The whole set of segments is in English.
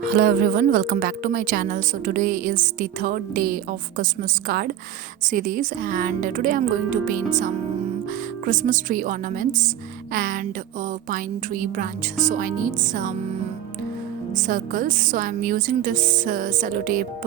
Hello everyone, welcome back to my channel. So today is the third day of Christmas card series, and today I'm going to paint some Christmas tree ornaments and a pine tree branch. So I need some circles. So I'm using this sellotape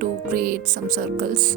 to create some circles.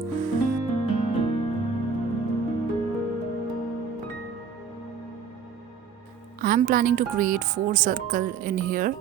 I'm planning to create 4 circles in here.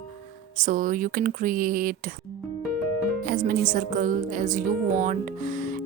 So you can create as many circles as you want,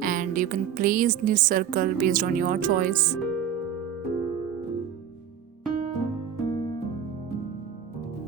and you can place this circle based on your choice.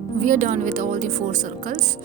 We are done with all the 4 circles,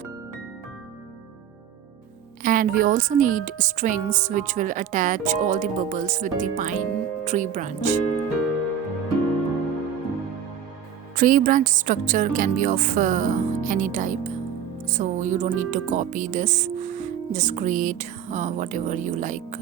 and we also need strings which will attach all the bubbles with the pine tree branch. Tree branch structure can be of any type, so you don't need to copy this. Just create whatever you like,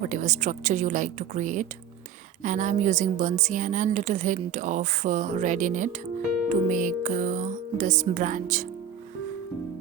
whatever structure you like to create. And I'm using burnt sienna and little hint of red in it to make this branch.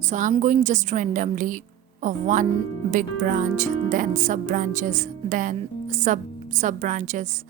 So I'm going just randomly of one big branch, then sub branches, then sub branches,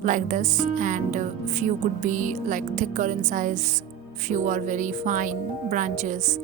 like this. And few could be like thicker in size, few are very fine branches,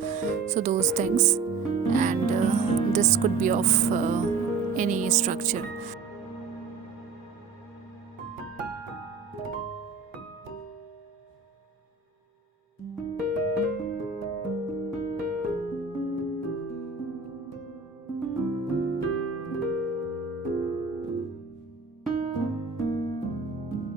so those things. And this could be of any structure.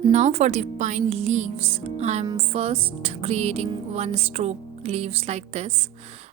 Now for the pine leaves, I'm first creating one stroke leaves like this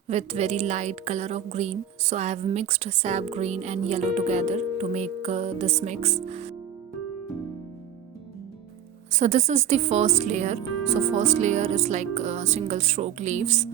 with very light color of green. So I have mixed sap green and yellow together to make this mix. So this is the first layer. So first layer is like single stroke leaves.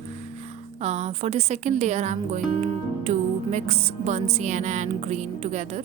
For the second layer, I'm going to mix burnt sienna and green together.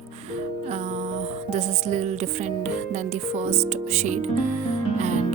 This is a little different than the first shade, and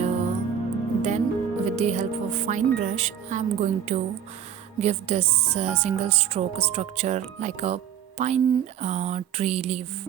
then with the help of fine brush, I'm going to give this single stroke structure like a pine tree leaf.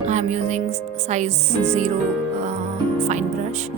I'm using size 0 fine brush.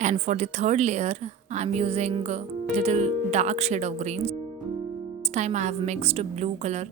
And for the third layer, I'm using a little dark shade of green. This time I have mixed blue color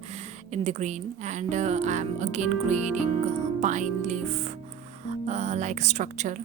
in the green, and I'm again creating pine leaf like structure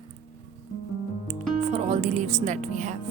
for all the leaves that we have.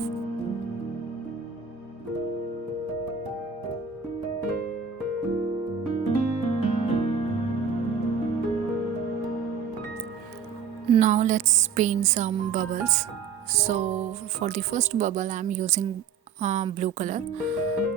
Now let's paint some bubbles. So for the first bubble, I'm using blue color.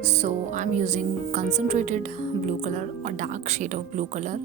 So I'm using concentrated blue color or dark shade of blue color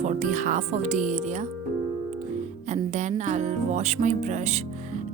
for the half of the area, and then I'll wash my brush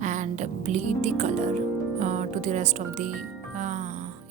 and bleed the color to the rest of the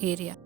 area.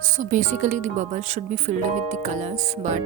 So basically the bubble should be filled with the colors, but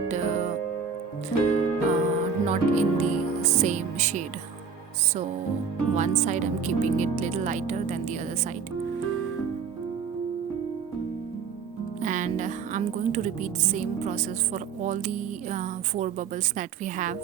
not in the same shade. So one side I'm keeping it little lighter than the other side, and I'm going to repeat the same process for all the 4 bubbles that we have.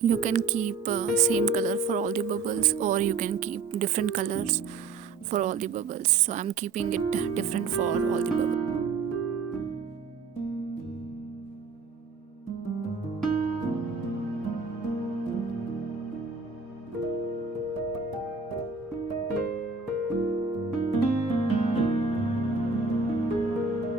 You can keep same color for all the bubbles, or you can keep different colors for all the bubbles. So I'm keeping it different for all the bubbles.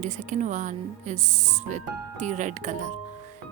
The second one is with the red color.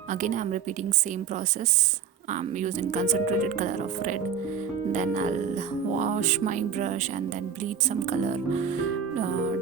Again, I'm repeating same process. I'm using concentrated color of red. Then I'll wash my brush and then bleed some color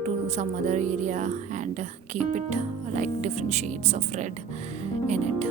to some other area and keep it like different shades of red in it.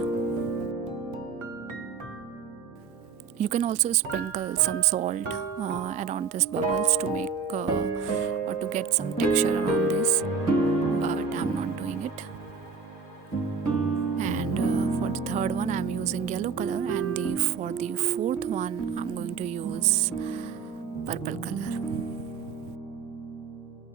You can also sprinkle some salt around this bubbles to make or to get some texture around this, but I'm not doing it. And for the third one I'm using yellow color, and for the fourth one I'm going to use purple color.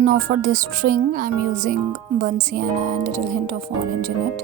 Now for this string I'm using burnt sienna and little hint of orange in it,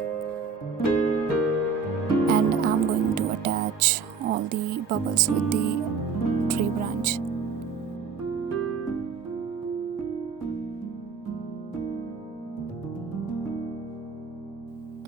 and I'm going to attach all the bubbles with the tree branch.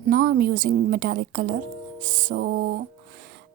Now I'm using metallic color, so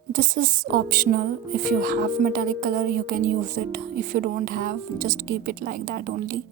this is optional. If you have metallic color you can use it. If you don't have, just keep it like that only.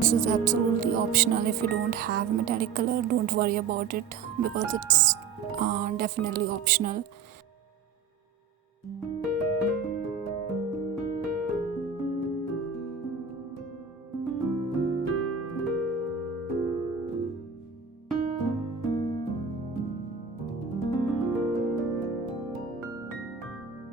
This is absolutely optional. If you don't have metallic color, don't worry about it because it's definitely optional.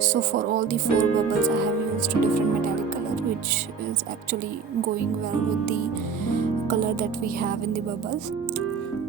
So for all the 4 bubbles I have used different metallic color, which is actually going well with the color that we have in the bubbles.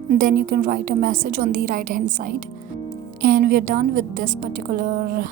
Then you can write a message on the right hand side, and we are done with this particular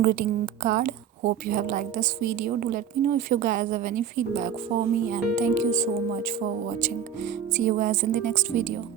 greeting card. Hope you have liked this video. Do let me know if you guys have any feedback for me, and thank you so much for watching. See you guys in the next video.